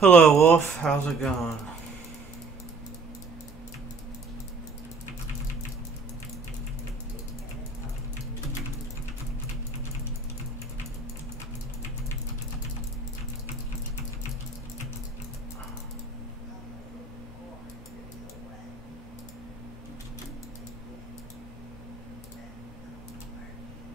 Hello, Wolf. How's it going?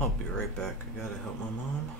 I'll be right back. I gotta help my mom.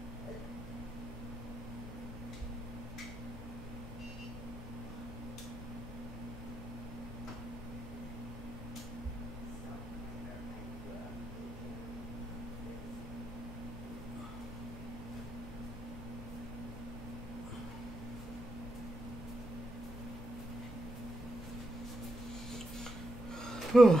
So,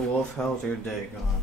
Wolf, how's your day going?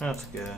That's good.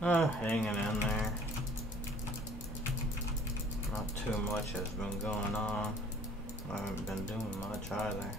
Hanging in there. Not too much has been going on. I haven't been doing much either.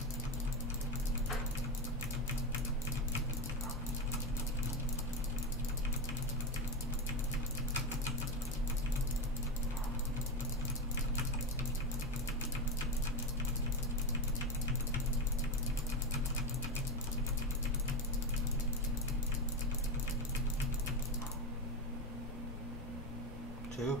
$225.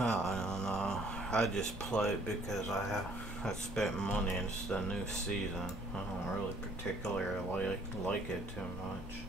I don't know. I just play it because I spent money and it's the new season. I don't really particularly like it too much.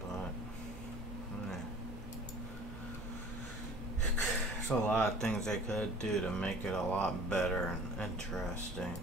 But there's a lot of things they could do to make it a lot better and interesting.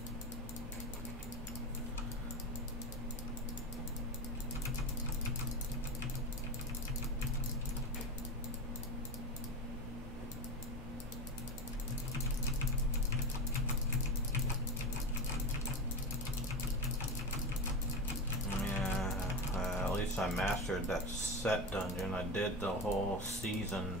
once I mastered that set dungeon, I did the whole seasonal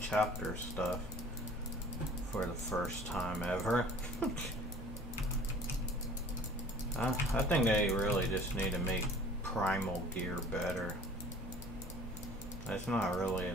chapter stuff for the first time ever. I think they really just need to make primal gear better. It's not really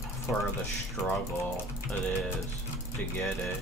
for the struggle it is to get it.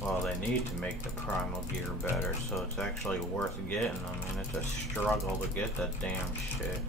Well, they need to make the primal gear better so it's actually worth getting. I mean, it's a struggle to get that damn shit.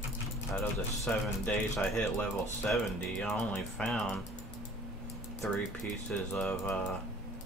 Out of the 7 days I hit level 70, I only found 3 pieces of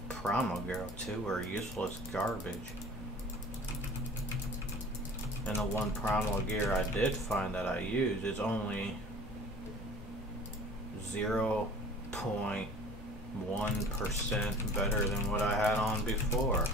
primal gear. 2 are useless garbage. And the one primal gear I did find that I used is only 0.1% better than what I had on before.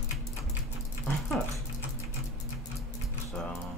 So,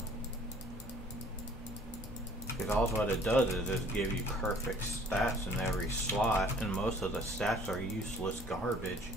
because all what it does is just give you perfect stats in every slot, and most of the stats are useless garbage.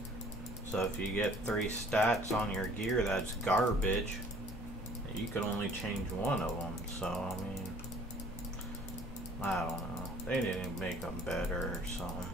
So if you get 3 stats on your gear that's garbage, you can only change one of them. So I mean, I don't know. They didn't make them better or something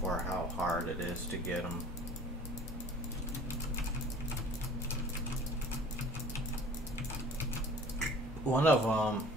for how hard it is to get them. One of them,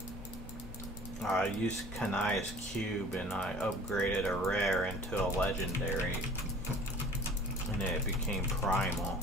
I used Kanai's Cube and I upgraded a rare into a legendary, and it became primal.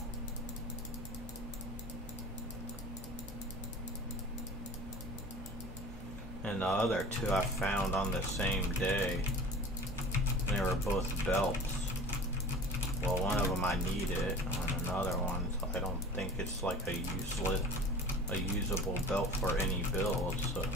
And the other 2 I found on the same day. They were both belts. Well, one of them I needed, and another one I don't think it's like a usable belt for any build. So,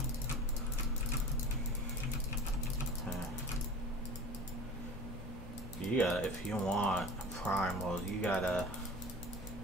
you gotta, if you want primals, you gotta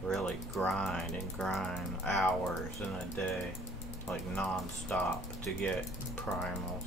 really grind and grind hours in a day, like non-stop, to get primals.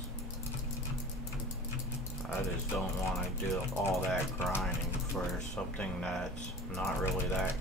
I just don't want to do all that grinding for something that's not really that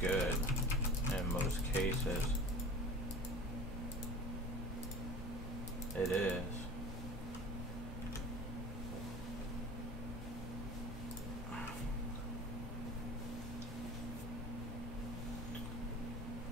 good in most cases. It is.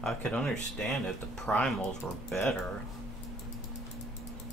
I could understand if the primals were better.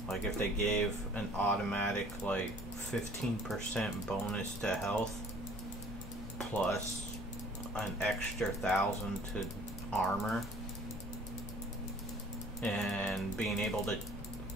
Like if they gave an automatic like 15% bonus to health plus an extra 1,000 to armor, and being able to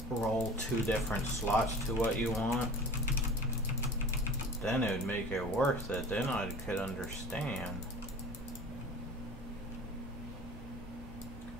roll 2 different slots to what you want, then it would make it worth it. Then I could understand.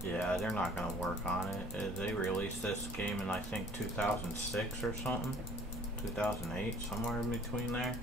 Yeah, they're not gonna work on it. They released this game in I think 2006 or something, 2008, somewhere in between there.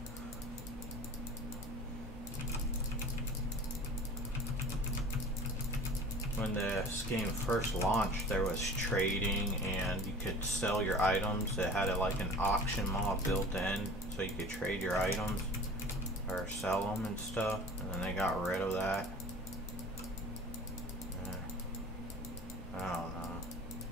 When this game first launched, there was trading and you could sell your items. It had like an auction mod built in, so you could trade your items or sell them and stuff, and then they got rid of that. I don't know.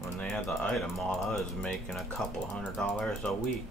When they had the item mall, I was making a couple $100 a week.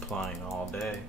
Playing all day.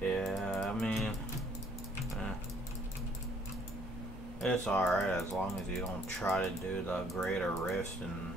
Yeah, I mean, it's alright as long as you don't try to do the Greater Rift. And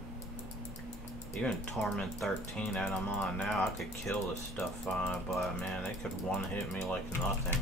even Torment 13 that I'm on now, I could kill this stuff on it, but man, they could one-hit me like nothing.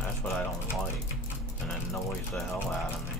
That's what I don't like, and it annoys the hell out of me.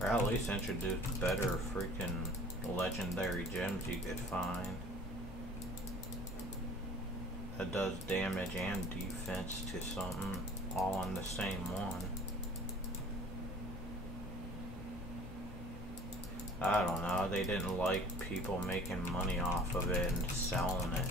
Or at least introduce better freaking legendary gems you could find that does damage and defense to something all on the same one. I don't know, they didn't like people making money off of it and selling it.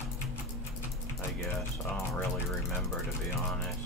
I guess. I don't really remember, to be honest.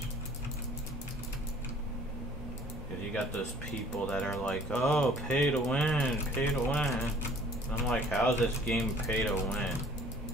Because you got those people that are like, oh, pay to win, pay to win. And I'm like, how's this game pay to win?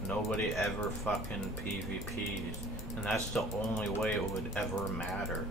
Nobody ever fucking PvPs. And that's the only way it would ever matter,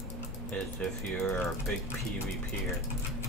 is if you're a big PvPer.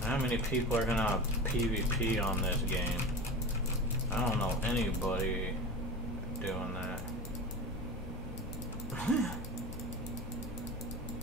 How many people are gonna PvP on this game? I don't know anybody doing that.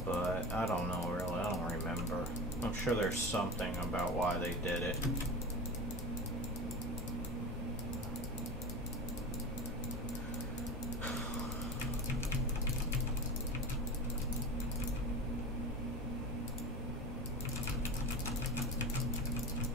But I don't know really, I don't remember. I'm sure there's something about why they did it.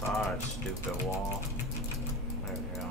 Ah, stupid wall. There we go.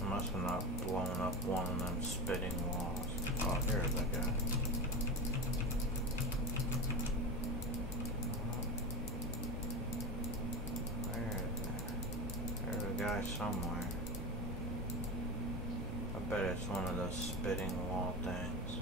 I must have not blown up one of them spitting walls. Oh, here's the guy. Where is that? There's a guy somewhere. I bet it's one of those spitting wall things.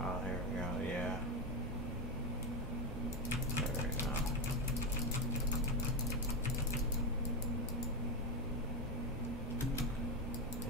Oh, here we go, yeah. There we go.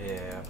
Yeah.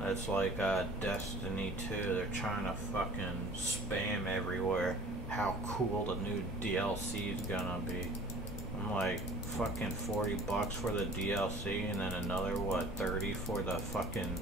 That's like Destiny 2. They're trying to fucking spam everywhere how cool the new DLC is gonna be. I'm like, fucking $40 for the DLC and then another, what, 30 for the fucking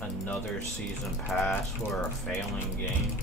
another season pass for a failing game.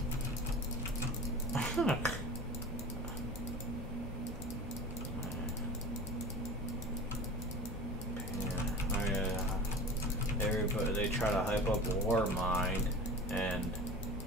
Everybody, they try to hype up Warmind, and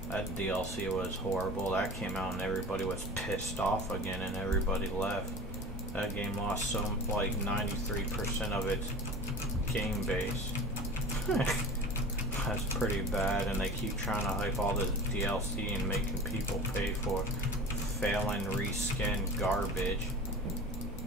that DLC was horrible. That came out and everybody was pissed off again and everybody left. That game lost some, like 93% of its game base. That's pretty bad, and they keep trying to hype all this DLC and making people pay for failing reskin garbage.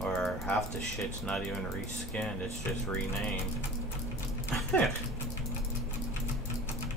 Or half the shit's not even reskinned, it's just renamed.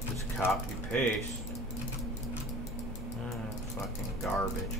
Just copy paste. Fucking garbage.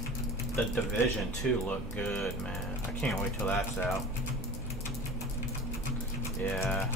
The Division 2 looked good, man. I can't wait till that's out. Yeah.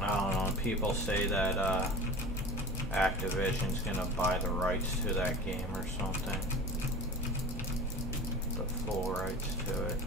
I don't know, people say that Activision's gonna buy the rights to that game or something. The full rights to it.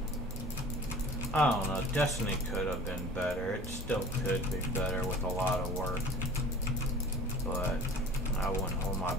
I don't know, Destiny could have been better. It still could be better with a lot of work. But I wouldn't hold my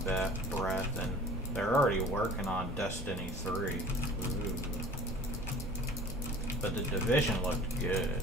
breath, and they're already working on Destiny 3. Ooh. But the Division looked good.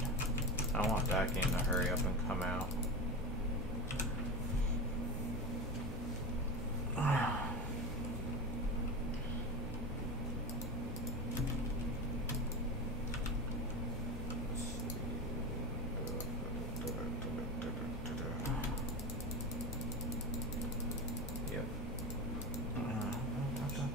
I want that game to hurry up and come out.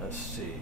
Let's see.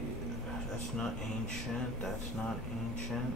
That's not ancient. That's not ancient.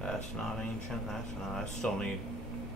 That's not ancient. That's not. I still need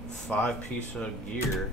5 pieces of gear.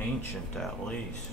Ancient at least.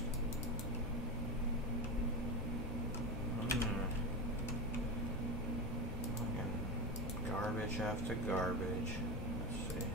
Garbage after garbage. Let's see.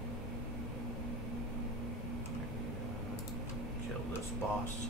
Kill this boss.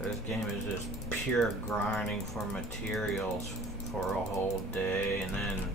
This game is just pure grinding for materials for a whole day, and then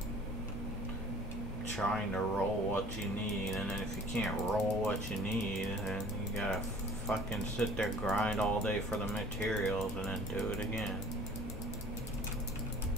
trying to roll what you need, and then if you can't roll what you need, then you gotta fucking sit there, grind all day for the materials, and then do it again.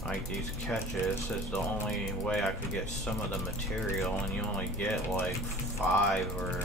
Like these catches is the only way I could get some of the material, and you only get like 5 or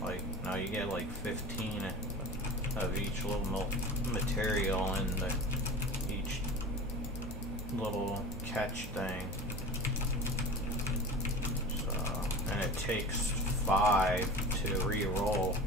like, no, you get like 15 of each little material in each little catch thing. So, and it takes 5 to re-roll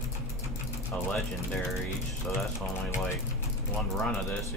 a legendary each, so that's only like one run of this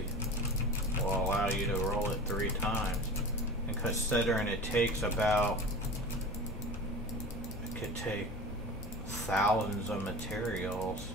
will allow you to roll it 3 times. And considering it takes about, it could take thousands of materials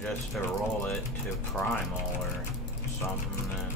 just to roll it to primal or something. And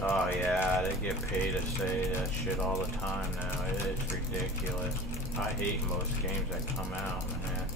oh yeah, they get paid to say that shit all the time now. It's ridiculous. I hate most games that come out, man.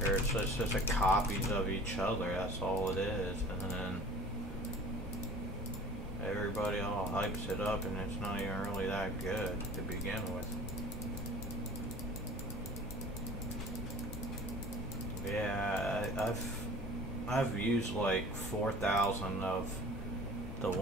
They're just a copies of each other, that's all it is. And then everybody all hypes it up, and it's not even really that good to begin with. Yeah, I've used like 4,000 of the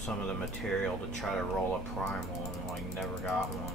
some of the material to try to roll a primal, and like never got one.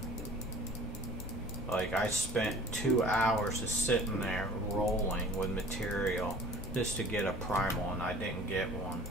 Like I spent 2 hours just sitting there rolling with material just to get a primal, and I didn't get one.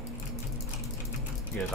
Because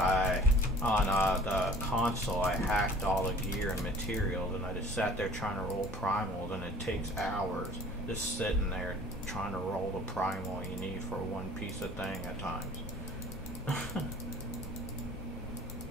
on the console, I hacked all the gear and materials, and I just sat there trying to roll primals, and it takes hours just sitting there trying to roll the primal you need for one piece of thing at times.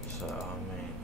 So, I mean,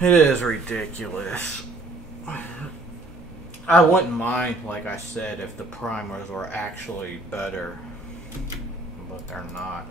it is ridiculous. I wouldn't mind, like I said, if the primers were actually better, but they're not.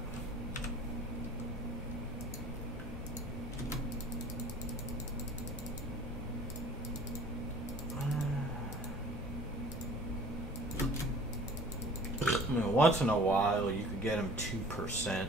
I mean, once in a while you could get them 2%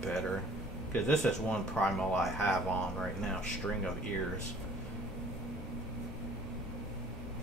better, because this is one primal I have on right now, String of Ears.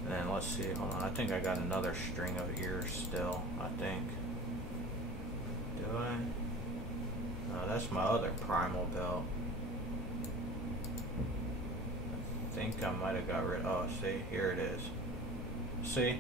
And then let's see, hold on, I think I got another String of Ears still, I think. Do I? No, that's my other primal belt. I think I might have got rid, oh, see, here it is. See?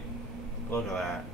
Look at that.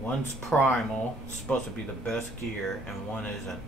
One's primal, it's supposed to be the best gear, and one isn't.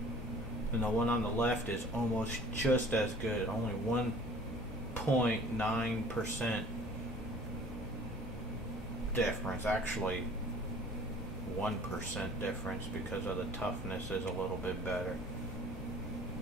And the one on the left is almost just as good, only 1.9% difference. Actually, 1% difference, because of the toughness is a little bit better.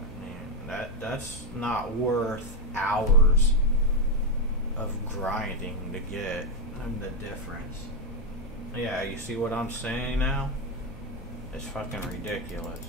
I mean, that's not worth hours of grinding to get the difference. Yeah, you see what I'm saying now? It's fucking ridiculous.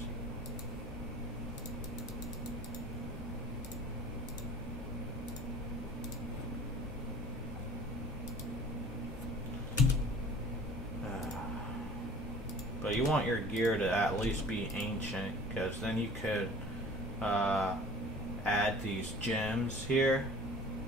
But you want your gear to at least be ancient, because then you could add these gems here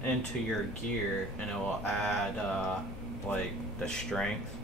into your gear, and it will add like the strength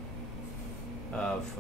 of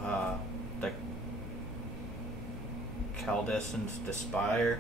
the Caldescent's Despire.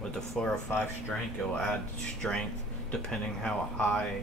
With the 4 or 5 strength, it will add strength depending how high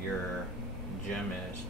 your gem is,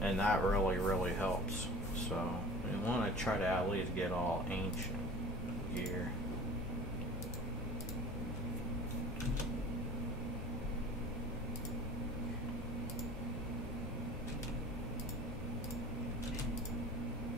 and that really helps. So you want to try to at least get all ancient gear.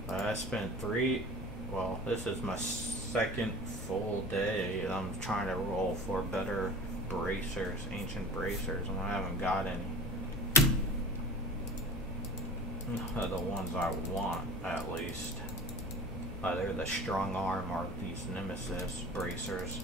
I spent this is my second full day. I'm trying to roll for better bracers, ancient bracers, and I haven't got any. The ones I want, at least. Either the strong arm or these Nemesis bracers.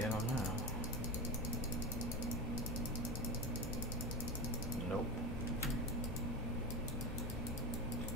get them now. Nope.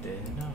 Did not.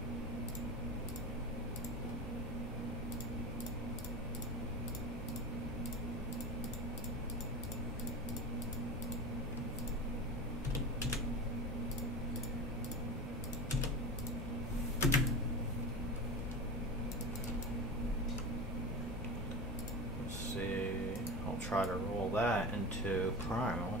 Try to roll that into primal.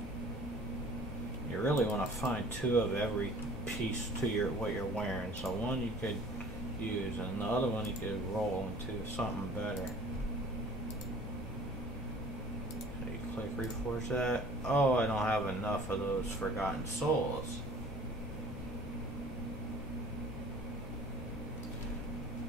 You really want to find 2 of every piece to what you're wearing. So one you could use, and the other one you could roll into something better. So you click reforge that. Oh, I don't have enough of those Forgotten Souls.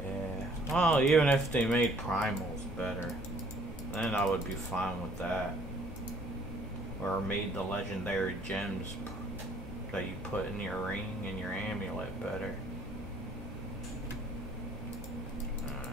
Yeah. Well, even if they made primals better, then I would be fine with that. Or made the legendary gems that you put in your ring and your amulet better.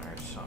There's some.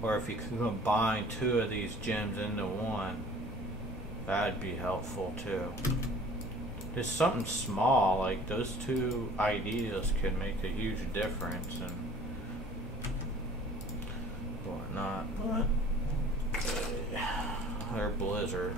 Or if you could combine 2 of these gems into one, that'd be helpful too. Just something small, like those 2 ideas could make a huge difference and whatnot. But they're Blizzard.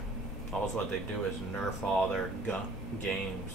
All what they do is nerf all their games.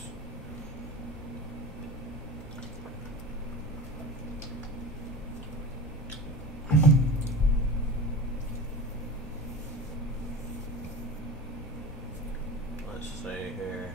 Let's see here.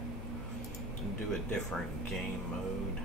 Do a different game mode.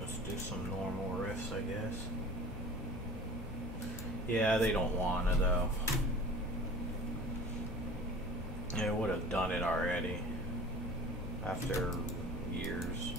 Let's do some normal riffs, I guess. Yeah, they don't want to though. They would have done it already after years.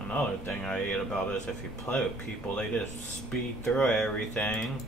Another thing I hate about this, if you play with people, they just speed through everything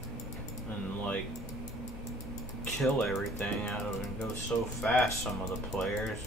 and like kill everything out of it and go so fast. Some of the players,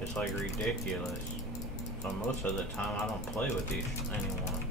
it's like ridiculous. So most of the time I don't play with anyone.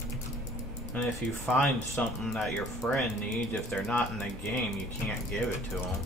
And if you find something that your friend needs, if they're not in the game, you can't give it to them.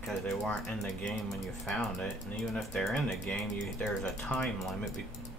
Because they weren't in the game when you found it, and even if they're in the game, there's a time limit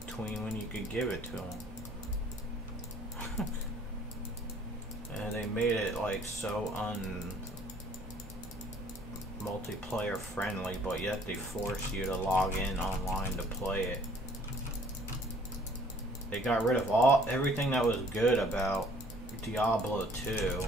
between when you could give it to them. And they made it like so multiplayer friendly, but yet they force you to log in online to play it. They got rid of everything that was good about Diablo 2.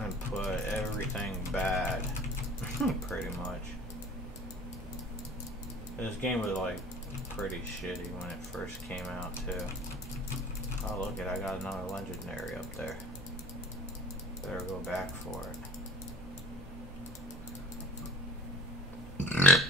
And put everything bad, pretty much. This game was like pretty shitty when it first came out too. Oh look it, I got another legendary up there. Better go back for it.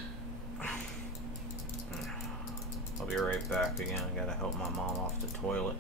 I'll be right back again. I gotta help my mom off the toilet.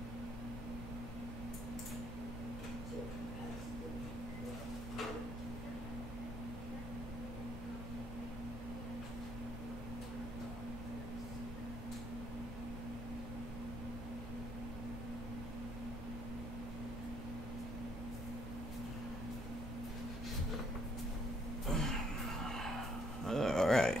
Alright.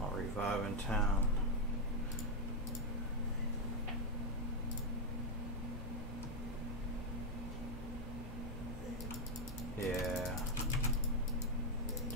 I'll revive in town.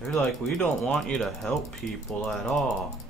They're like, we don't want you to help people at all.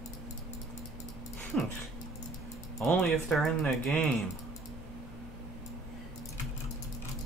Only if they're in the game.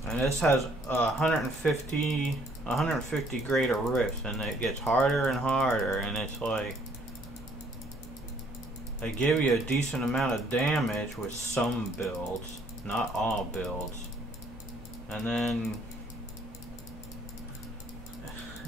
And this has 150 greater rifts, and it gets harder and harder, and it's like they give you a decent amount of damage with some builds, not all builds. And then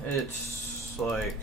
it's like,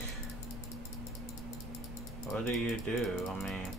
what do you do? I mean,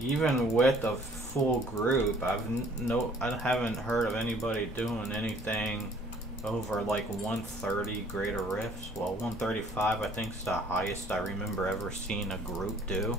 even with a full group, I haven't heard of anybody doing anything over like 130 greater rifts. Well, 135 I think is the highest I remember ever seeing a group do.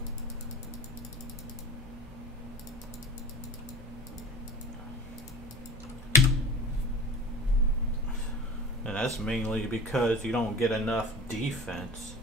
And that's mainly because you don't get enough defense.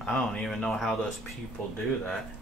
I don't even know how those people do that.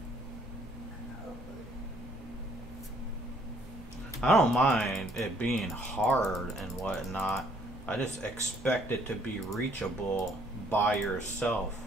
I don't mind it being hard and whatnot. I just expect it to be reachable by yourself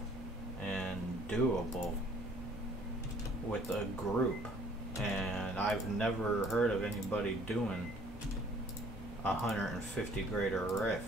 and doable with a group. And I've never heard of anybody doing 150 greater rift.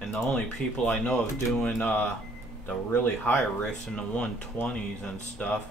And the only people I know of doing the really high rifts in the 120s and stuff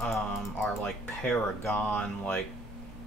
are like Paragon, like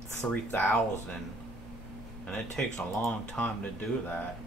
3000, and it takes a long time to do that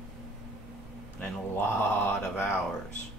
and a lot of hours.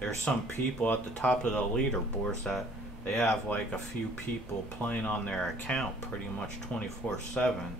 There's some people at the top of the leaderboards that they have like a few people playing on their account pretty much 24/7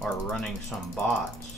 or running some bots.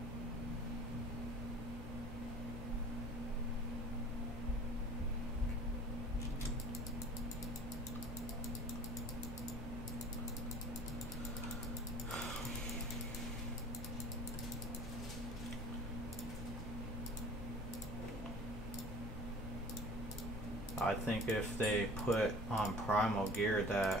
I think if they put on primal gear that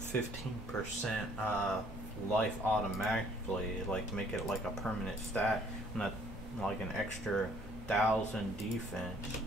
15% life automatically, like make it like a permanent stat, not like an extra 1,000 defense,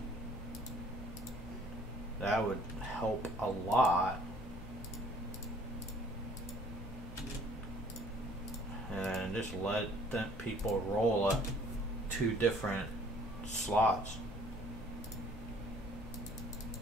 that would help a lot. And just let them people roll up 2 different slots.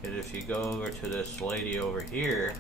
Because if you go over to this lady over here,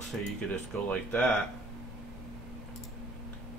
so you could just go like that,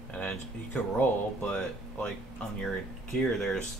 and you could roll, but like on your gear there's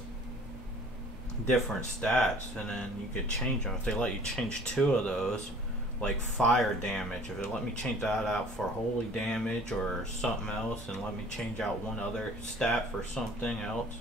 different stats, and then you could change them. If they let you change 2 of those, like fire damage, if it let me change that out for holy damage or something else, and let me change out 1 other stat for something else,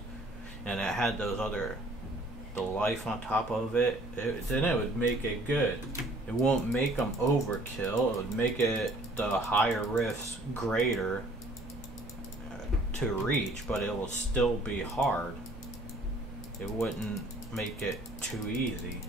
and it had those other, the life on top of it, then it would make it good. It won't make them overkill. It would make it the higher rifts greater to reach, but it will still be hard. It wouldn't make it too easy.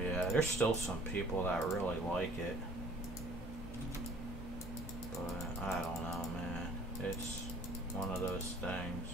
Yeah, there's still some people that really like it, but I don't know, man. It's one of those things.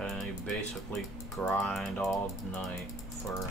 And you basically grind all night for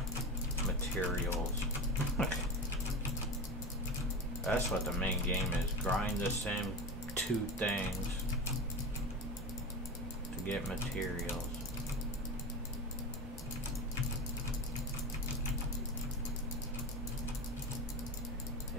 materials. That's what the main game is. Grind the same 2 things to get materials.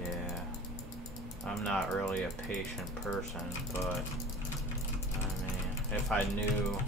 Yeah. I'm not really a patient person, but I mean, if I knew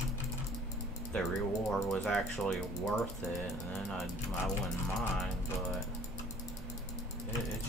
the reward was actually worth it, then I wouldn't mind, but it's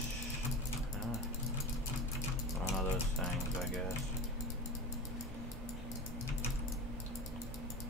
one of those things, I guess.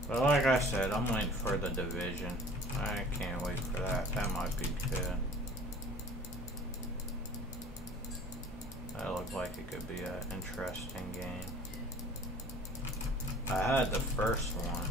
But like I said, I'm waiting for the Division. I can't wait for that. That might be good. That looked like it could be an interesting game. I had the first one.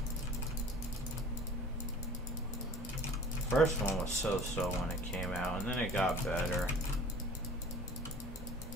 First one was so-so when it came out, and then it got better.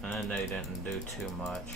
And then they didn't do too much.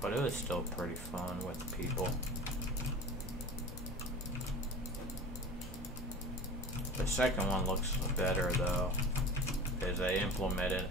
But it was still pretty fun with people. The second one looks better though, because they implemented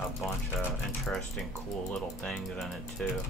a bunch of interesting, cool little things in it too,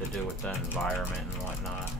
to do with the environment and whatnot.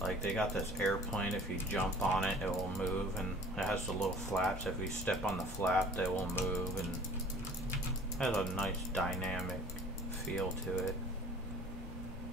Like they got this airplane, if you jump on it, it will move, and it has the little flaps. If you step on the flap, they will move, and it has a nice dynamic feel to it.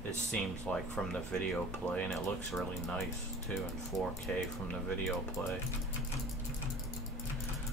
It seems like from the video play, and it looks really nice too in 4K from the video play.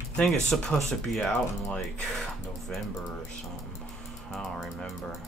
I think it's supposed to be out in like November or something. I don't remember.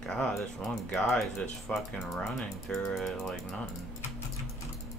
God, this one guy's just fucking running through it like nothing.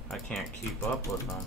I can't keep up with him.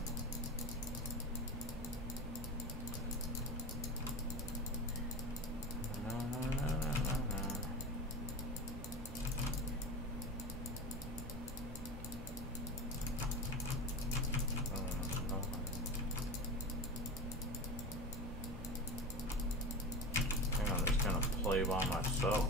Play by myself.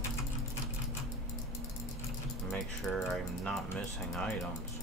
Make sure I'm not missing items.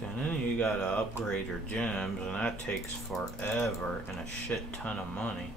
And then you gotta upgrade your gems, and that takes forever and a shit ton of money.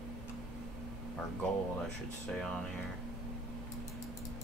Or gold, I should say, on here.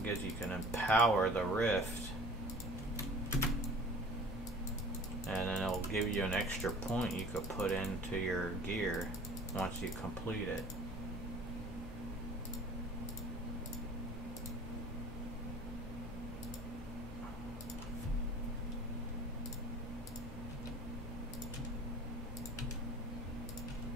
Because you can empower the rift, and then it'll give you an extra point you could put into your gear once you complete it.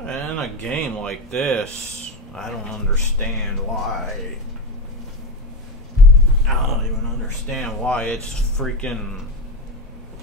In a game like this, I don't understand why. I don't even understand why it's freaking.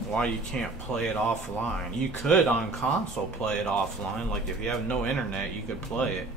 Why you can't play it offline. You could on console play it offline. Like if you have no internet, you could play it.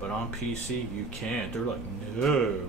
But on PC, you can't. They're like, no.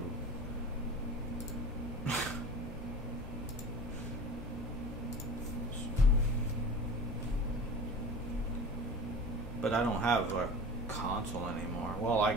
But I don't have a console anymore. Well, I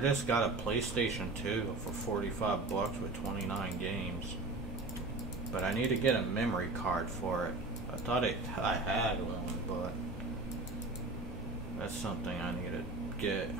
just got a PlayStation 2 for 45 bucks with 29 games. But I need to get a memory card for it. I thought I had one, but that's something I need to get.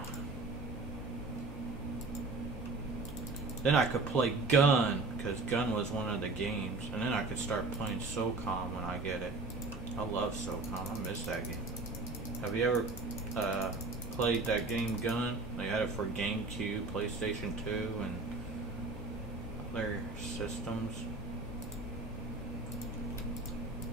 Then I could play Gun, because Gun was one of the games. And then I could start playing SOCOM when I get it. I love SOCOM. I miss that game. Have you ever played that game Gun? They had it for GameCube, PlayStation 2, and other systems.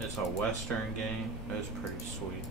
It's a Western game. It was pretty sweet.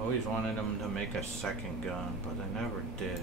Always wanted them to make a second Gun, but they never did.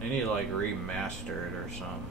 They need to like remaster it or something.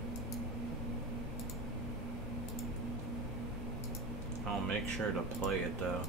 I'll make sure to play it though.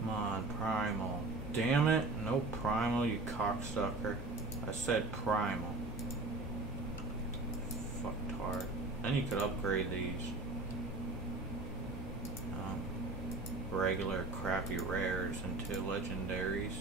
Come on, Primal. Damn it. No Primal, you cocksucker. I said Primal. Fucktard. Then you could upgrade these. Regular crappy rares into legendaries.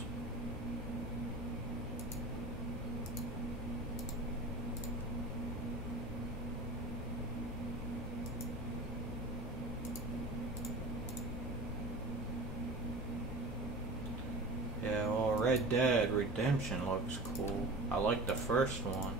Red Dead Redemption looks cool. I like the first one.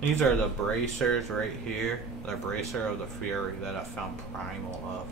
These are the bracers right here. The bracer of the Fury that I found primal of.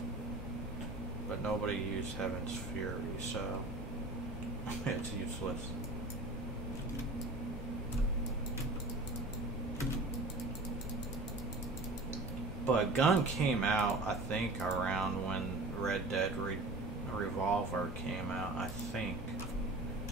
But nobody used Heaven's Fury, so it's useless. But gun came out, I think, around when Red Dead Revolver came out, I think.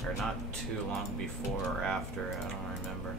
Or not too long before or after, I don't remember.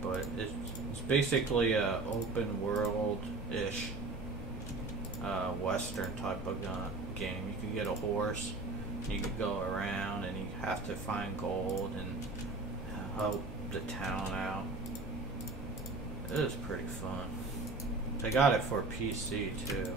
But it's basically a open world-ish Western type of game. You can get a horse, you could go around, and you have to find gold and help the town out. It is pretty fun. They got it for PC too.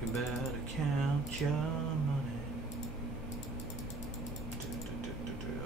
You better count your money.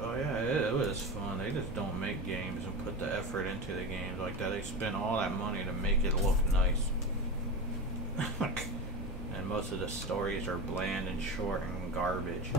Oh yeah, it was fun. They just don't make games and put the effort into the games like that. They spend all that money to make it look nice. And most of the stories are bland and short and garbage.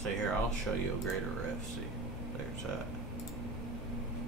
So here, I'll show you a greater rift. See, there's that.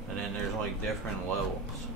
And then there's like different levels.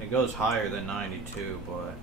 It goes higher than 92, but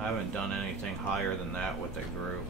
I haven't done anything higher than that with the group.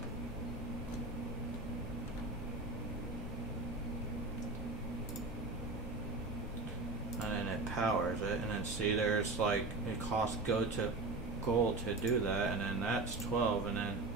And then it powers it, and then see there's like, it costs gold to do that, and then that's 12, and then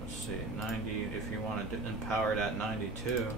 let's see, 90, if you want to empower it at 92,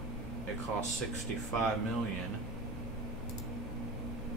it costs 65 million.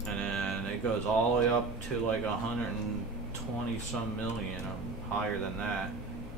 And then it goes all the way up to like 120 some million, or higher than that,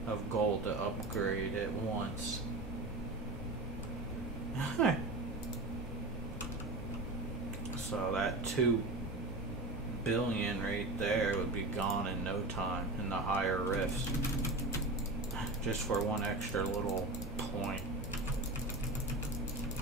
of gold to upgrade it once. So that 2 billion right there would be gone in no time in the higher rifts. Just for one extra little point.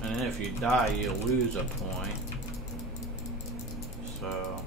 And then if you die, you lose a point. So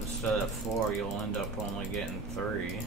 instead of 4, you'll end up only getting 3.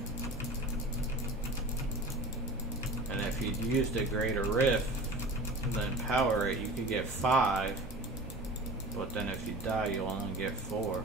And if you used a greater rift, then power it, you could get 5. But then if you die, you'll only get 4.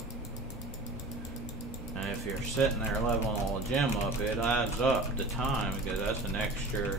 And if you're sitting there leveling all the gem up, it adds up the time, because that's an extra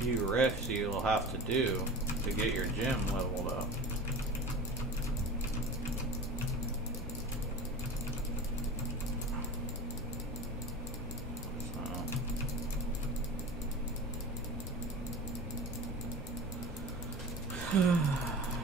few rifts you'll have to do to get your gem leveled up.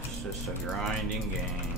It's just a grinding game.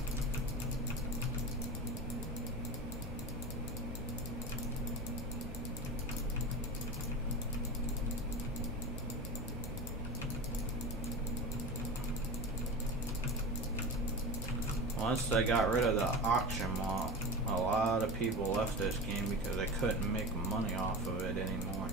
Once they got rid of the auction mob, a lot of people left this game because they couldn't make money off of it anymore.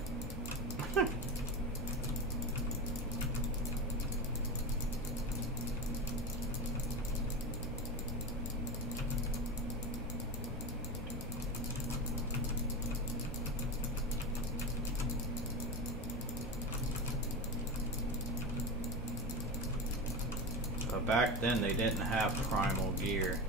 But back then they didn't have primal gear.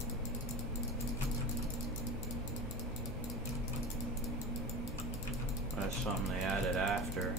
That's something they added after.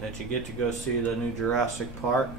Did you get to go see the new Jurassic Park?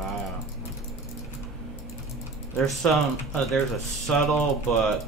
Ah. There's a subtle but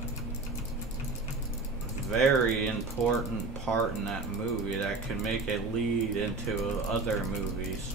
very important part in that movie that can make it lead into other movies.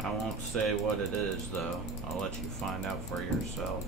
I won't say what it is, though. I'll let you find out for yourself.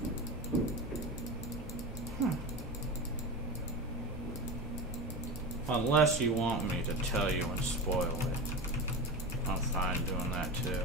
Unless you want me to tell you and spoil it. I'm fine doing that too.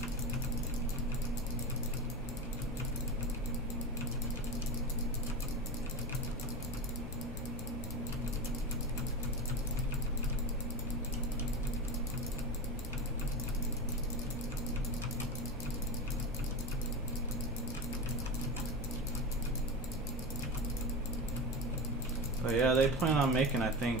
But yeah, they plan on making, I think,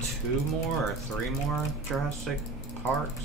2 more or 3 more Jurassic Parks.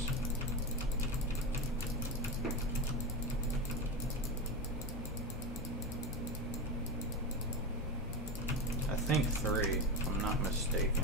I think 3, if I'm not mistaken.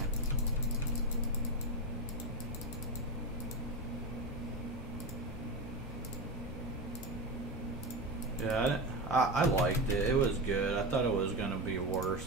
Yeah, I liked it. It was good. I thought it was going to be worse.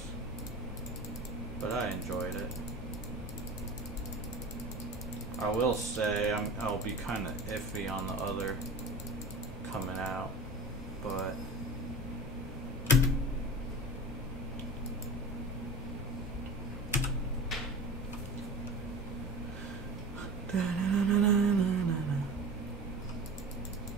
But I enjoyed it. I will say I'll be kind of iffy on the other coming out, but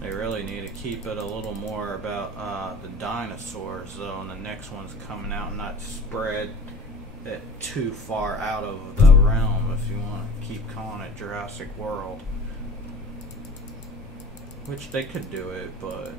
they really need to keep it a little more about the dinosaurs, though, and the next one's coming out, and not spread it too far out of the realm if you want to keep calling it Jurassic World. Which they could do it, but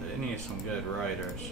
they need some good writers.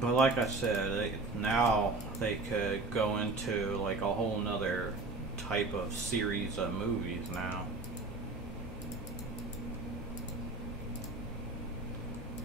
But like I said, now they could go into like a whole nother type of series of movies now.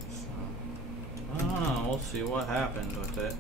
So, I don't know, we'll see what happens with it.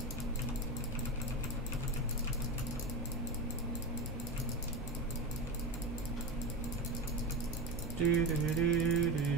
Do, do, do, do, do, do.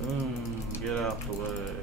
Boom, get out the way.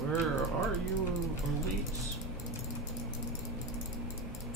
Where are you, elites?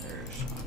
There's some.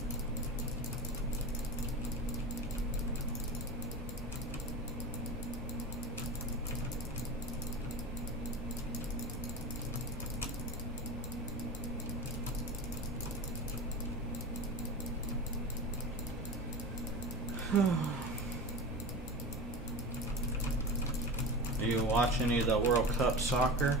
Do you watch any of the World Cup soccer?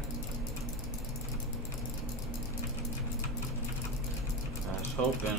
I was hoping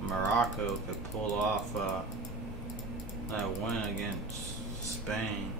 Morocco could pull off that win against Spain.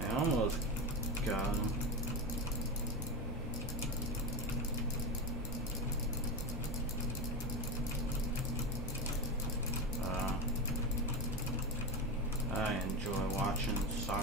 They almost got them.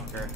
bunker.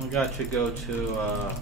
We got to go to a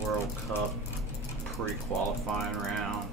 World Cup pre-qualifying round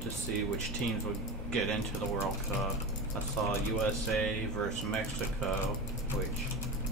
to see which teams would get into the World Cup. I saw USA versus Mexico, which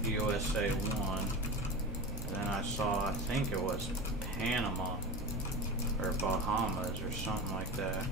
USA won. And then I saw, I think it was Panama or Bahamas or something like that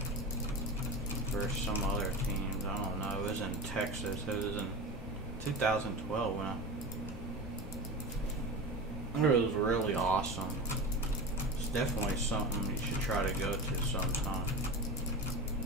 versus some other teams. I don't know. It was in Texas. It was in 2012 when it was really awesome. It's definitely something you should try to go to sometime.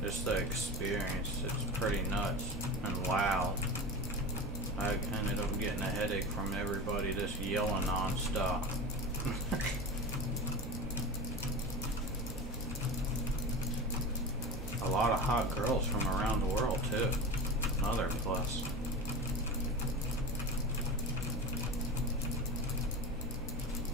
Just the experience, it's pretty nuts and loud. I ended up getting a headache from everybody just yelling non-stop. A lot of hot girls from around the world too. Another plus.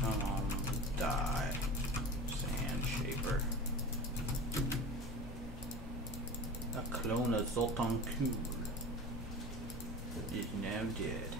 Come on, die. Sand Shaper. A clone of Zoltan Kul is now dead.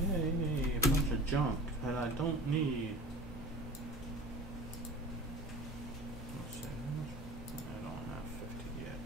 Yay, a bunch of junk that I don't need. Let's see, I don't have 50 yet.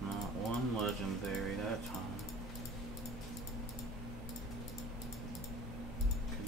Not one legendary that time.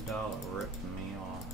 Dollar ripped me off.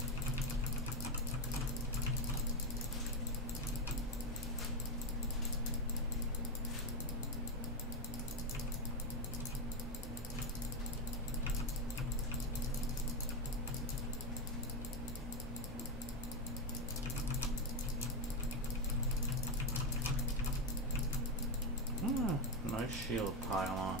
Nice shield pylon.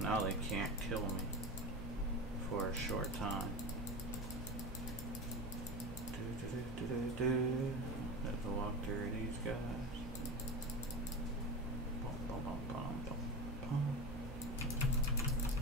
Now they can't kill me for a short time. Let's walk through these guys.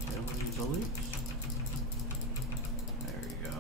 Kill these elites. There you go.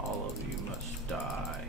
All of you must die.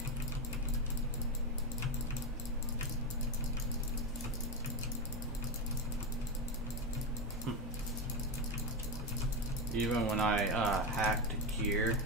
Even when I hacked gear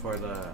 for the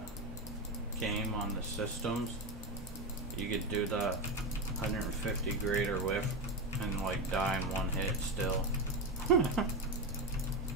game on the systems, you could do the 150 greater whiff and like die in one hit still.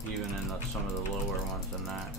Even in some of the lower ones than that.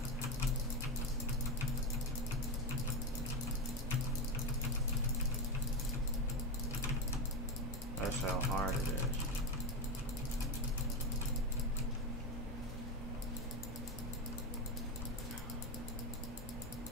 That's how hard it is.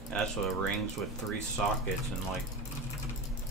That's what rings with 3 sockets and like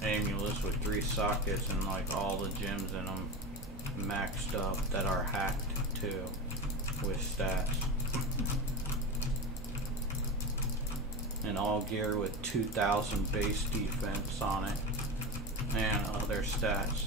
amulets with 3 sockets and like all the gems in them maxed up that are hacked too with stats. And all gear with 2000 base defense on it and other stats.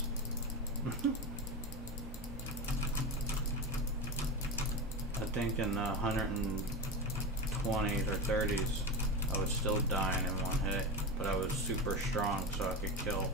I think in the 120s or 30s I was still dying in one hit, but I was super strong so I could kill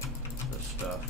the stuff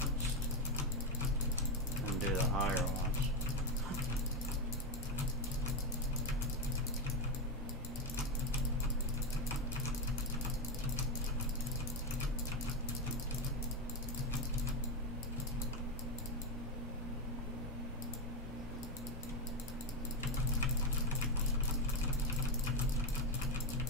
and do the higher ones.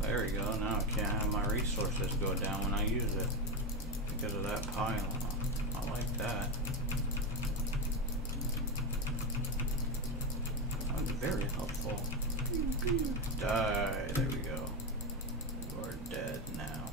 There we go, now I can't have my resources go down when I use it because of that pylon. I like that. That was very helpful. Die, there we go. You are dead now.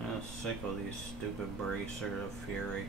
I'm sick of these stupid Bracer of Fury.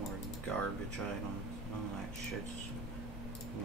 More garbage items. None of that shit's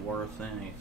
worth anything.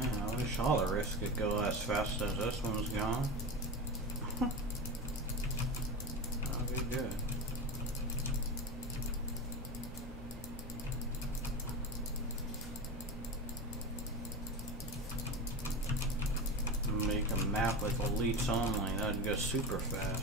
I wish all the rifts could go as fast as this one's gone. That'll be good. Make a map with elites only, that'd go super fast.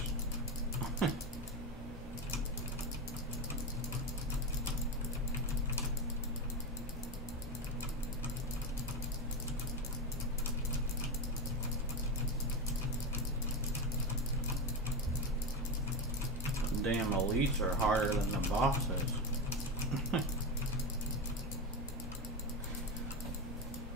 Damn elites are harder than the bosses.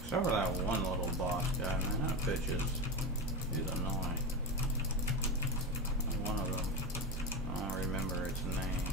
Except for that one little boss guy, man. That bitch he's annoying. One of them. I don't remember its name.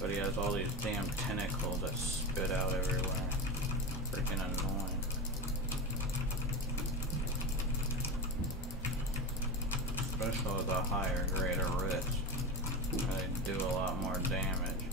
But he has all these damn tentacles that spit out everywhere. Freaking annoying. Especially with a higher grade of rifts. They do a lot more damage.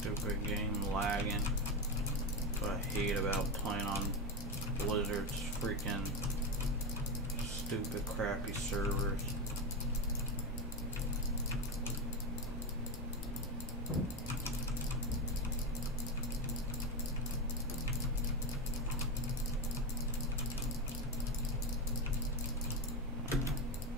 Stupid game lagging. What I hate about playing on Blizzard's freaking stupid crappy servers.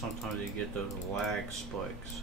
Sometimes you get those lag spikes.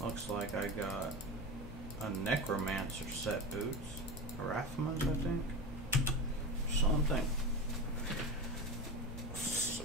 Looks like I got a necromancer set boots. Arathmas, I think. Something. Let's see.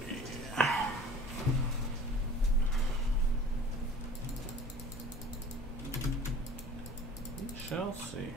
We shall see.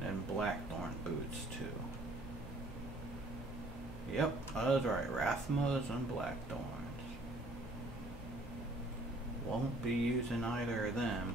And blackthorn boots too. Yep, I was right. Rathmas and blackthorns. Won't be using either of them.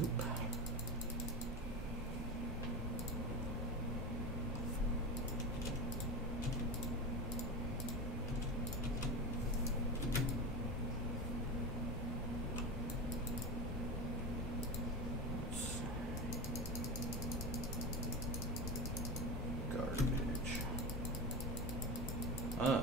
Oop.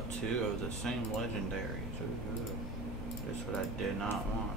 Two of the same legendaries. Just what I did not want.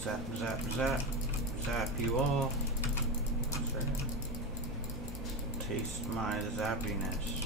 Zap, zap, zap. Zap you all. That's right. Taste my zappiness.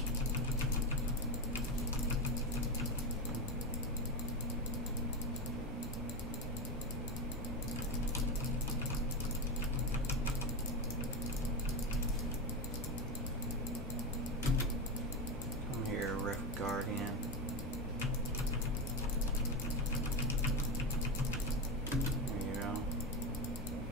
Come here, Rift Guardian.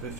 50.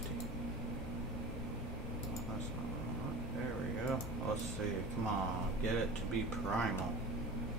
Oh, that's not, there we go. Let's see. Come on. Get it to be primal.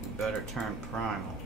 You better turn primal.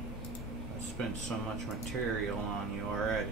I spent so much material on you already.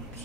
Oops.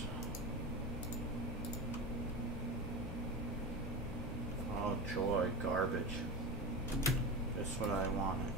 Oh joy, garbage. Just what I wanted.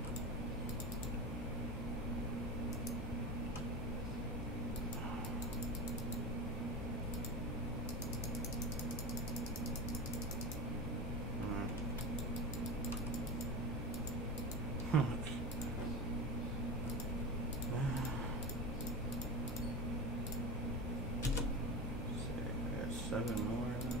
Seven more then.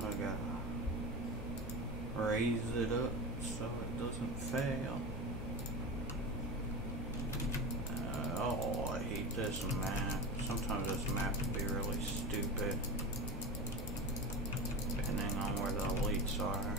I gotta raise it up so it doesn't fail. Oh, I hate this map. Sometimes this map can be really stupid, depending on where the elites are.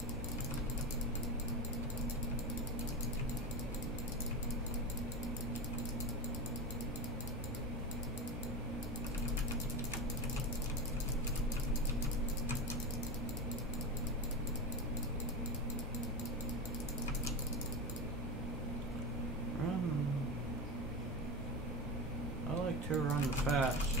To run fast.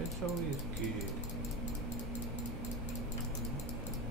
It's always good.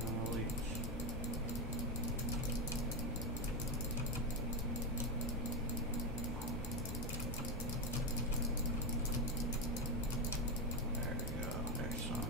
No leech. There we go. There's some.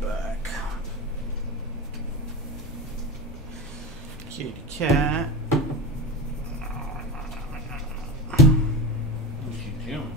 back. Kitty cat. What you doing?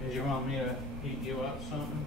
Did you want me to heat you up something?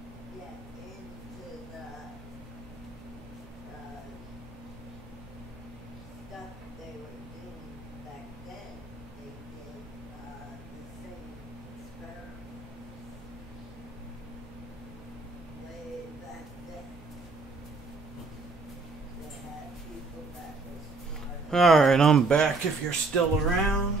Alright, I'm back if you're still around.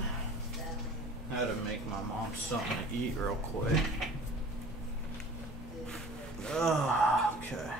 I had to make my mom something to eat real quick. Oh, okay.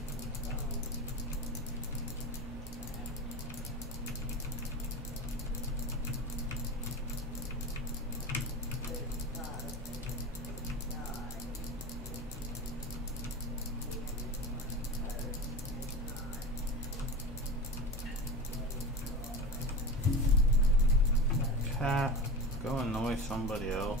Cat, go annoy somebody else.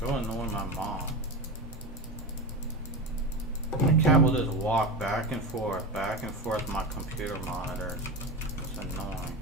Go annoy my mom. The cat will just walk back and forth my computer monitors. It's annoying.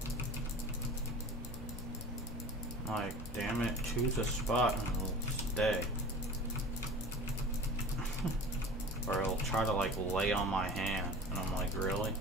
Like, damn it, choose a spot and it'll stay. Or it'll try to like lay on my hand. And I'm like, really?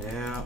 Yeah.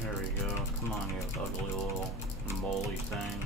There we go. Come on, you ugly little moley thing.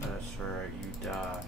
That's right, you die.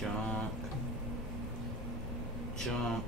Junk. Junk.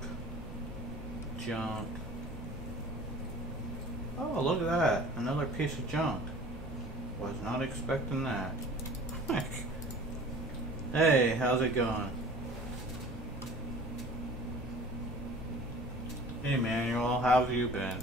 Junk. Oh, look at that. Another piece of junk. Was not expecting that. Hey, how's it going? Hey, Manuel, how have you been?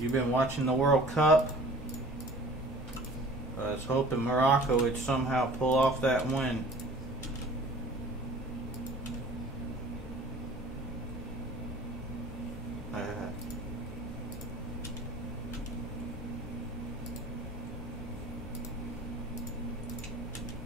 You been watching the World Cup? I was hoping Morocco would somehow pull off that win.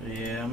Yeah,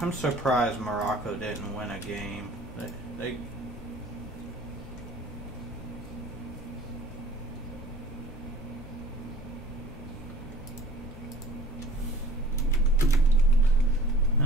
I'm surprised Morocco didn't win a game. They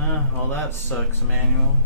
Well that sucks, Manuel.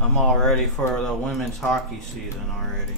I'm all ready for the women's hockey season already.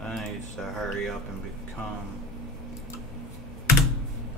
That needs to hurry up and become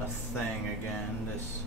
a thing again. This.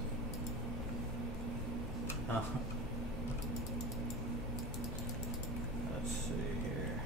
Let's see here.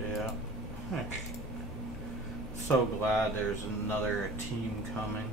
Yeah. So glad there's another team coming.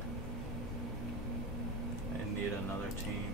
I need another team.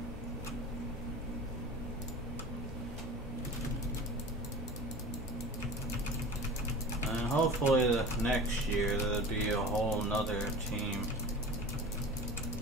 And hopefully the next year there'll be a whole nother team.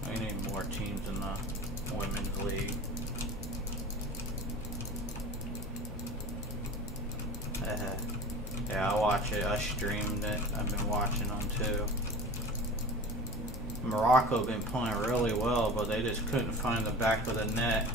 We need more teams in the women's league. Yeah, I watch it. I streamed it. I've been watching them too. Morocco been playing really well, but they just couldn't find the back of the net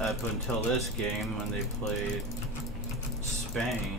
up until this game when they played Spain,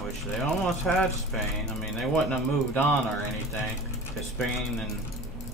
which they almost had Spain. I mean, they wouldn't have moved on or anything because Spain and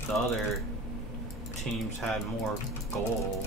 the other teams had more goals.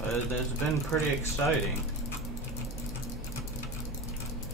But it's been pretty exciting.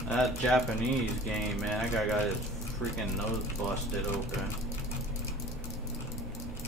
That Japanese game, man, that guy got his freaking nose busted open.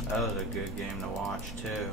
That was a good game to watch too.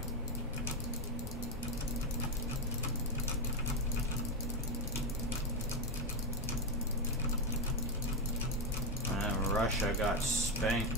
And Russia got spanked.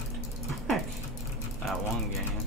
That one game.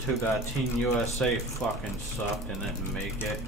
Too bad Team USA fucking sucked and didn't make it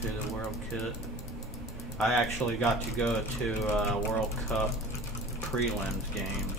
to the World Cup. I actually got to go to World Cup prelims games.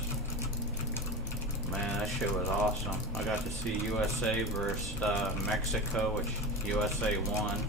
Man, that shit was awesome. I got to see USA versus Mexico, which USA won.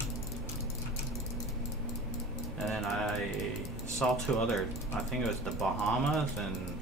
And then I saw two other, I think it was the Bahamas and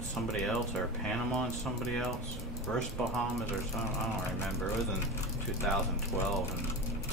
somebody else, or Panama and somebody else versus Bahamas or something. I don't remember. It was in 2012 in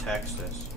Texas.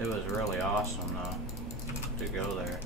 It was really awesome though to go there.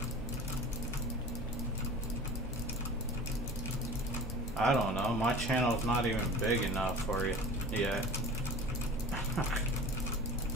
I don't know. My channel's not even big enough for you yet.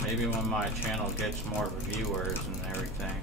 Maybe when my channel gets more viewers and everything.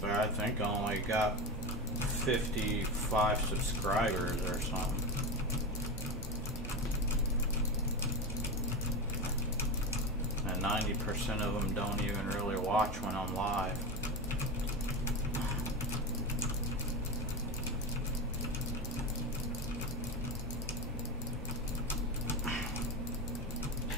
But I think I only got 55 subscribers or something. And 90% of them don't even really watch when I'm live.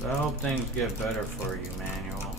So I hope things get better for you, Manuel.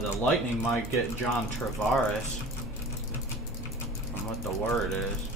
The Lightning might get John Tavares, from what the word is.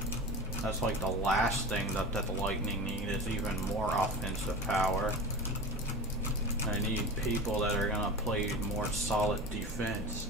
That's like the last thing that the Lightning need, is even more offensive power. I need people that are going to play more solid defense.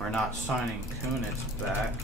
We're not signing Kunitz back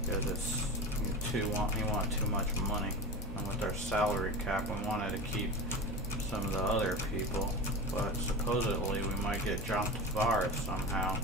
because it's he wanted too much money, and with our salary cap we wanted to keep some of the other people, but supposedly we might get John Tavares somehow.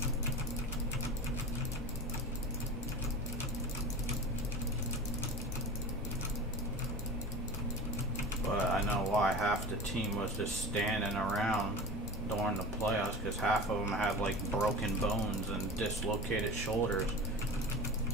But I know why half the team was just standing around during the playoffs, because half of them have like broken bones and dislocated shoulders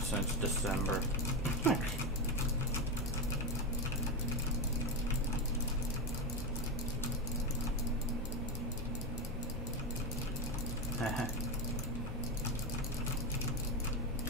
since December.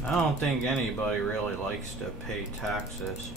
I don't think anybody really likes to pay taxes.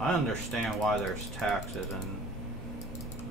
I understand why there's taxes, and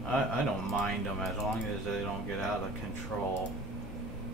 I don't mind them as long as they don't get out of control,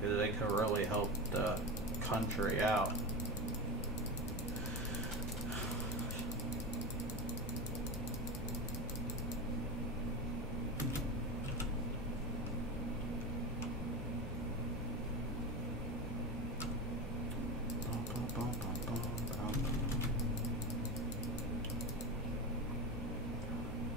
because they could really help the country out.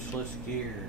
useless gear.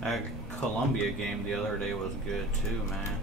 That Columbia game the other day was good too, man.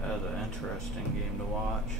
That was an interesting game to watch.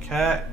Cat,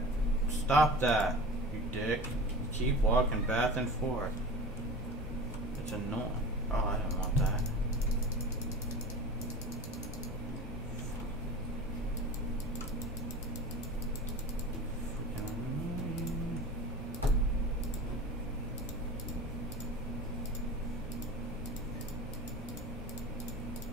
stop that, you dick. Keep walking back and forth. It's annoying. Oh, I didn't want that.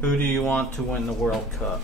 Who do you want to win the World Cup?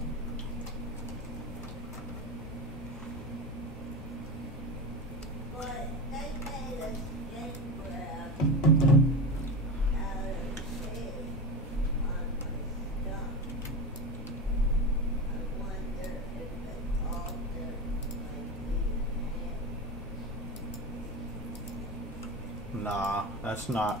Nah, that's not.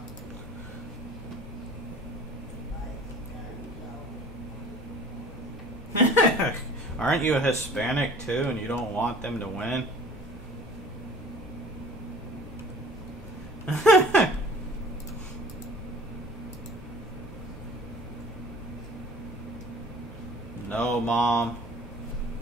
Aren't you a Hispanic too and you don't want them to win? No, Mom.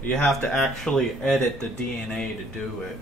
You have to actually edit the DNA to do it.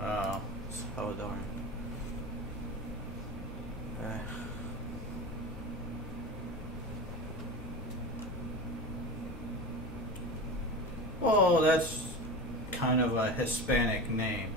Oh, so darn. Well, that's kind of a Hispanic name.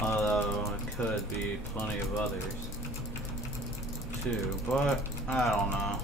Although it could be plenty of others too, but I don't know.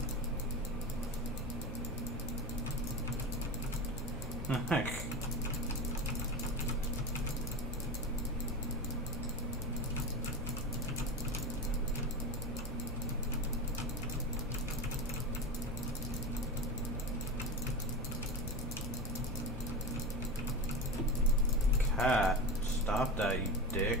Cat, stop that, you dick.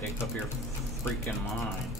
Make up your freaking mind.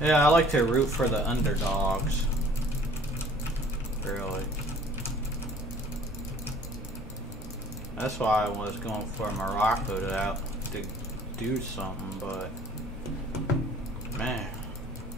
Yeah, I like to root for the underdogs. Really. That's why I was going for Morocco to do something, but man,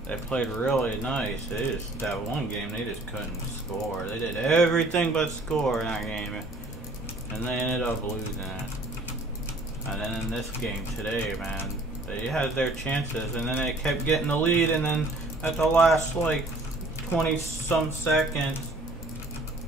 they played really nice. They just, that one game, they just couldn't score. They did everything but score in that game, and they ended up losing it. And then in this game today, man, they had their chances, and then they kept getting the lead, and then at the last like 20 some seconds,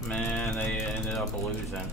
man, they ended up losing.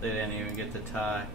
They didn't even get the tie.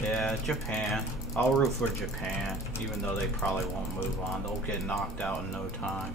Yeah, Japan. I'll root for Japan, even though they probably won't move on. They'll get knocked out in no time.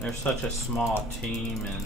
They're such a small team, and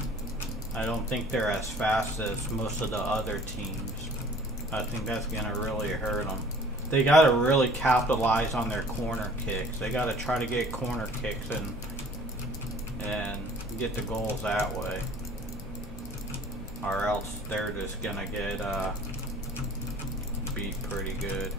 I don't think they're as fast as most of the other teams. I think that's going to really hurt them. They got to really capitalize on their corner kicks. They got to try to get corner kicks and get the goals that way. Or else they're just going to get beat pretty good.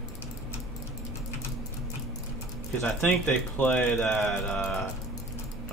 Because I think they play that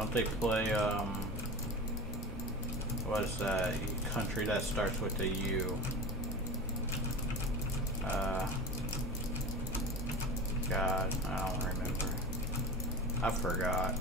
Don't they play, what is that country that starts with a U? God, I don't remember. I forgot.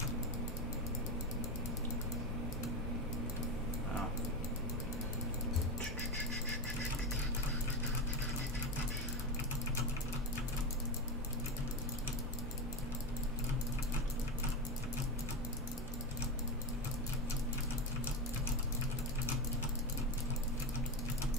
Oh.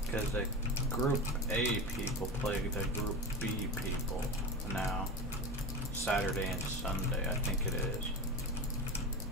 Because the Group A people play the Group B people now. Saturday and Sunday, I think it is.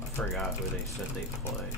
I forgot who they said they played.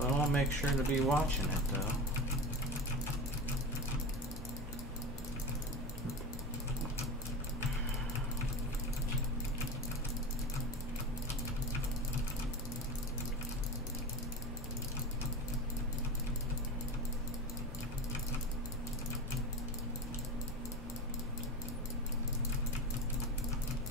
But I'll make sure to be watching it though.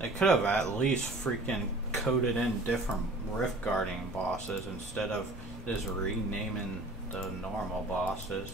They could have at least freaking coded in different rift guarding bosses instead of just renaming the normal bosses.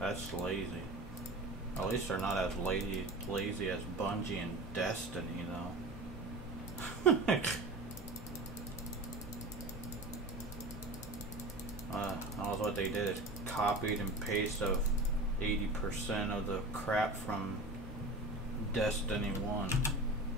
That's lazy. At least they're not as lazy as Bungie and Destiny, though. All what they did is copied and pasted of 80% of the crap from Destiny 1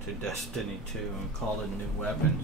to Destiny 2 and called it new weapons.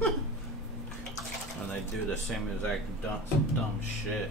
And they do the same exact dumb shit.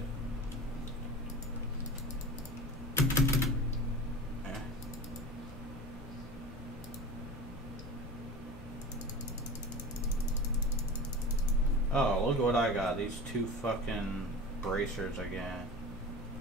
Oh, look at what I got. These two fucking bracers again.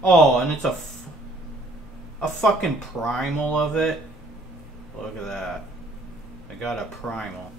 Oh, and it's a fucking primal of it. Look at that. I got a primal.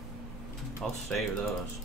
I'll save those.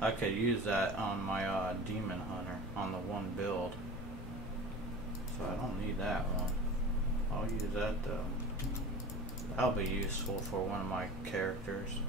I could use that on my demon hunter on the one build. So I don't need that one. I'll use that though. That'll be useful for one of my characters.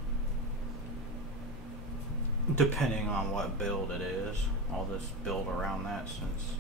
Depending on what build it is. I'll just build around that since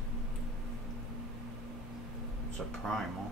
it's a primal.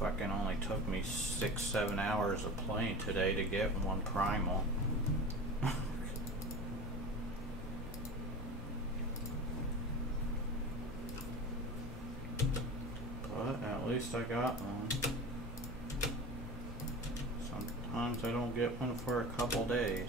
Fucking only took me 6-7 hours of playing today to get one primal. But at least I got one. Sometimes I don't get one for a couple days.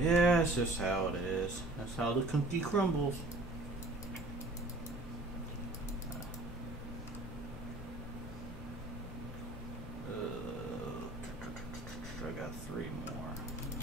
Yeah, that's just how it is. That's how the cookie crumbles. I got 3 more.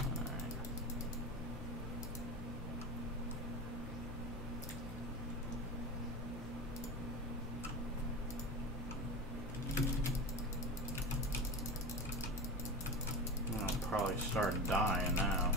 Alright. I'll probably start dying now.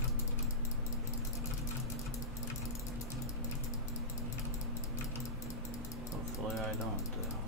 Hopefully I don't though.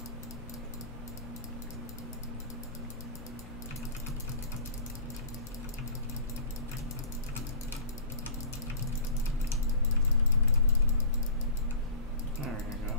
There you go.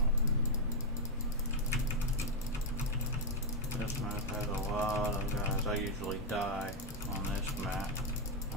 This map has a lot of guys. I usually die on this map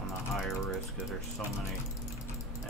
on the higher risk because there's so many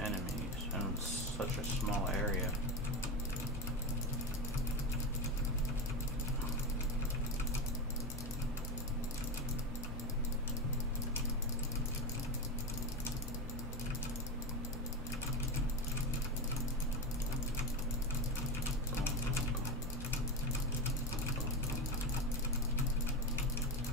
enemies and it's such a small area.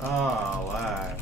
Oh, lag.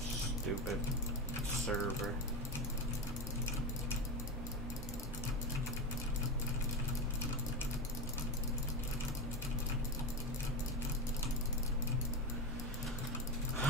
Stupid server.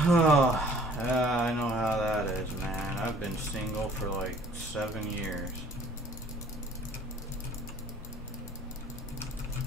Oh, yeah, I know how that is, man. I've been single for like 7 years.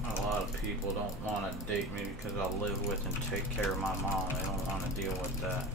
A lot of people don't want to date me because I live with and take care of my mom. They don't want to deal with that.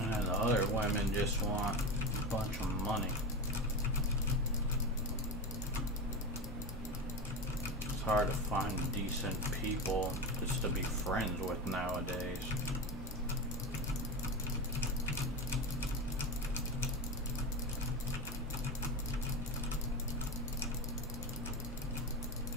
And the other women just want a bunch of money. It's hard to find decent people just to be friends with nowadays.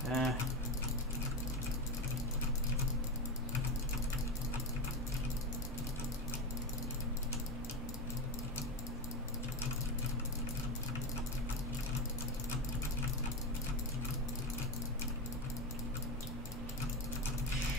Eh.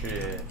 Shit.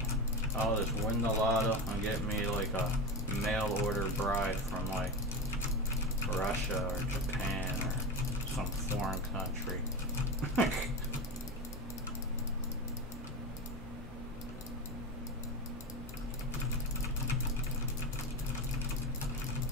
I'll just win the lotto and get me like a mail order bride from like Russia or Japan or some foreign country.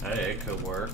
Hey, it could work.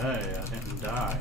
Hey, I didn't die.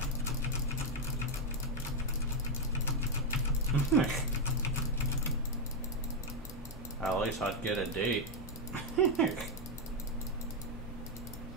At least I'd get a date.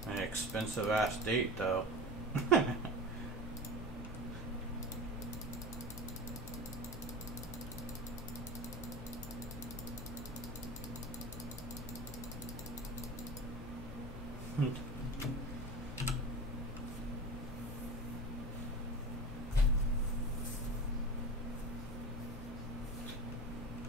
An expensive ass date though.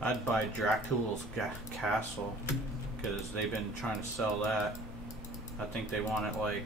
I'd buy Dracula's castle because they've been trying to sell that. I think they want it like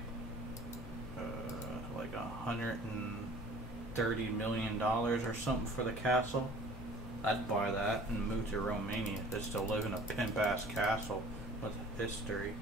$130 million or something for the castle. I'd buy that and move to Romania just to live in a pimp ass castle with history.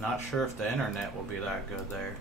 Not sure if the internet will be that good there.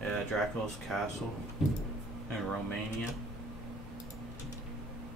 Yeah, Dracula's castle in Romania.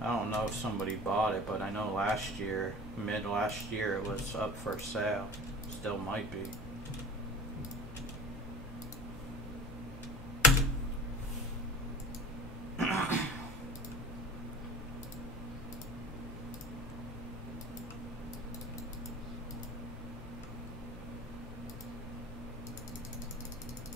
I don't know if somebody bought it, but I know last year, mid last year, it was up for sale. Still might be.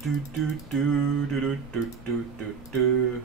Do do do do do do do do.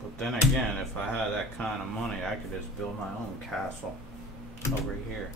But then again, if I had that kind of money, I could just build my own castle over here.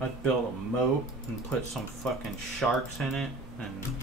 I'd build a moat and put some fucking sharks in it and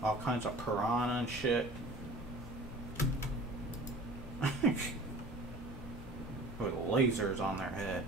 all kinds of piranha and shit. With lasers on their head.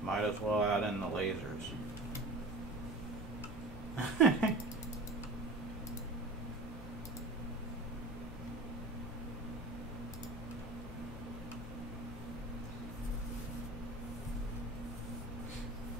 Might as well add in the lasers.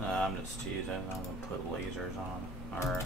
I'm just teasing. I'm gonna put lasers on. Or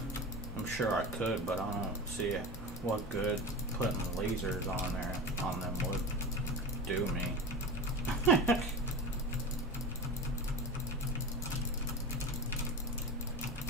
I'm sure I could, but I don't see what good putting lasers on them would do me.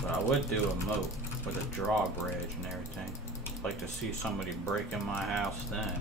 But I would do a moat with a drawbridge and everything. I'd like to see somebody break in my house then.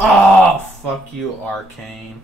Oh, fuck you, Arcane.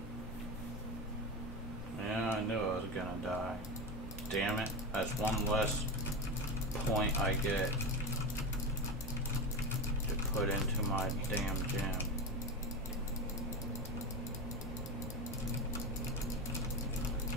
Yeah, I knew I was gonna die. damn it. That's one less point I get to put into my damn gym.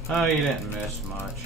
Oh, you didn't miss much.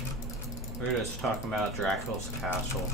We were just talking about Dracula's castle.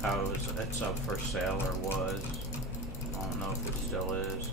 How it's up for sale or was. I don't know if it still is.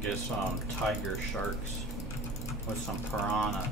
Get some tiger sharks with some piranhas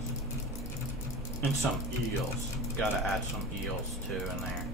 and some eels. Gotta add some eels too in there.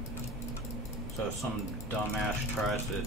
So if some dumbass tries to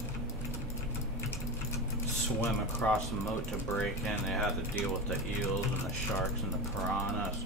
swim across the moat to break in, they have to deal with the eels and the sharks and the piranhas.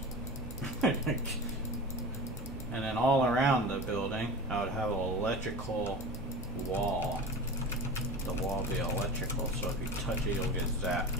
And then all around the building, I would have an electrical wall. The wall will be electrical, so if you touch it, you'll get zapped.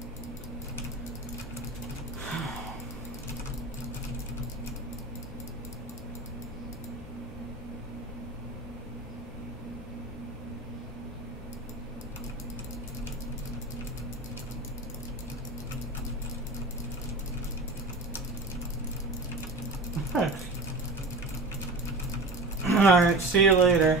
Alright, see you later.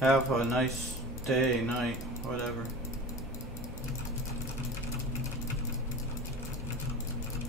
Have a nice day, night, whatever.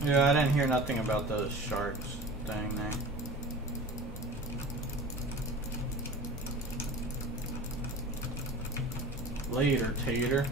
Yeah, I didn't hear nothing about those sharks thing there. Later, tater.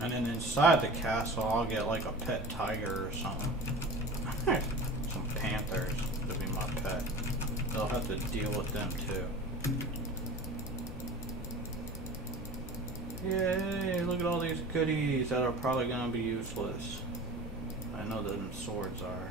And then inside the castle, I'll get like a pet tiger or something. Some panthers to be my pet. They'll have to deal with them too. Yay, look at all these goodies that are probably going to be useless. I know them swords are.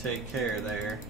Take care there.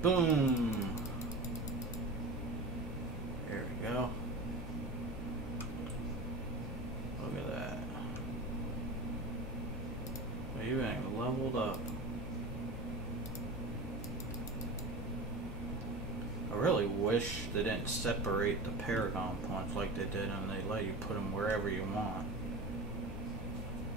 Boom. There we go. Look at that. We ain't leveled up. really wish they didn't separate the Paragon points like they did and they let you put them wherever you want.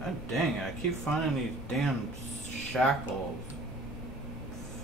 God dang it, I keep finding these damn shackles.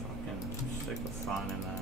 Fucking sick of finding that.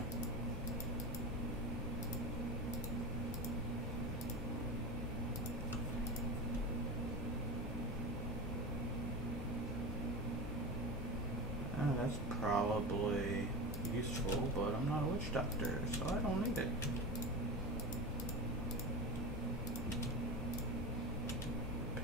That's probably useful, but I'm not a witch doctor, so I don't need it.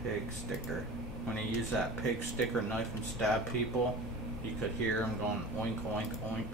Pig sticker. When you use that pig sticker knife and stab people, you could hear them going oink, oink, oink.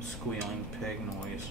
Squealing pig noise.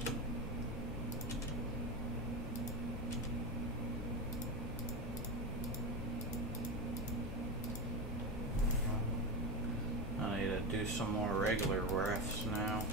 I need to do some more regular refs now,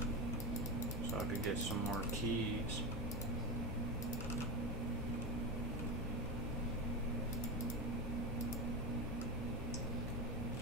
so I could get some more keys.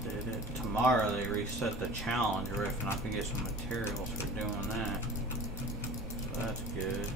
Did it. Tomorrow they reset the challenge riff and I can get some materials for doing that. So that's good.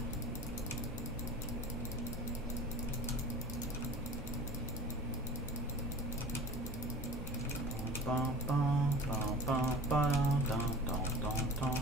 Bum, bum, bum, bum, bum, dum, dum, dum, dum,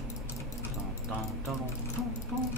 dum, dum, dum, dum, dum.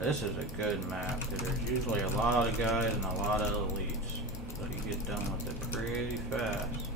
This is a good map. There's usually a lot of guys and a lot of elites, so you get done with it pretty fast.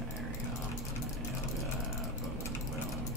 There we go. Yeah, look at that. Boom, boom.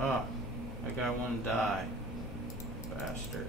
Oh, that guy won't die. Bastard.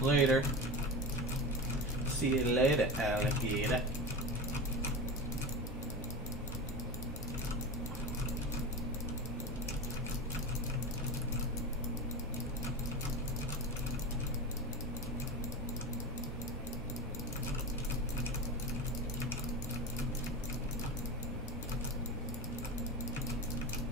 Later. See you later, alligator.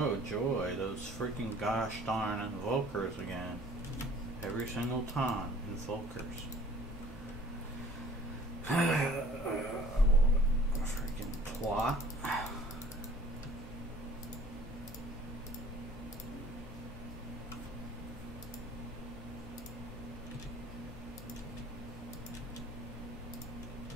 Oh joy, those freaking gosh darn invokers again. Every single time, invokers. Freaking plot.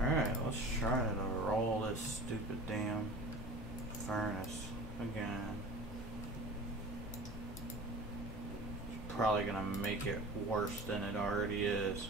Alright, let's try to roll this stupid damn furnace again. It's probably gonna make it worse than it already is.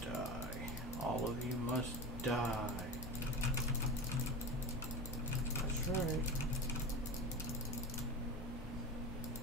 Die. All of you must die. That's right.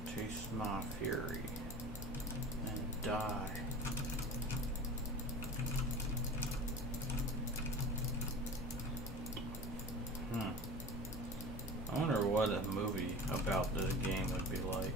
Taste my fury and die. I wonder what a movie about this game would be like.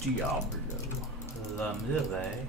Diablo, the movie.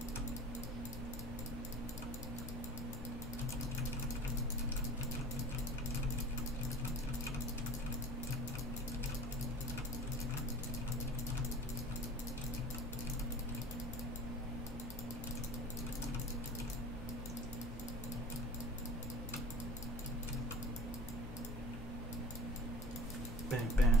Bam, bam,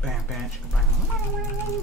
bam, bam, bam.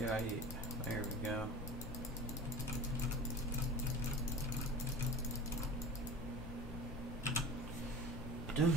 Yeah, there we go. Done.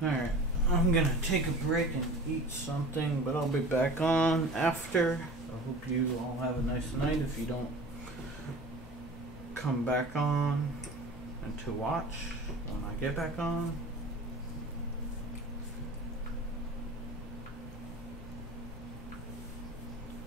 Alright, I'm gonna take a break and eat something, but I'll be back on after. I hope you all have a nice night if you don't come back on and to watch when I get back on.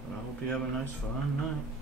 But I hope you have a nice fun night.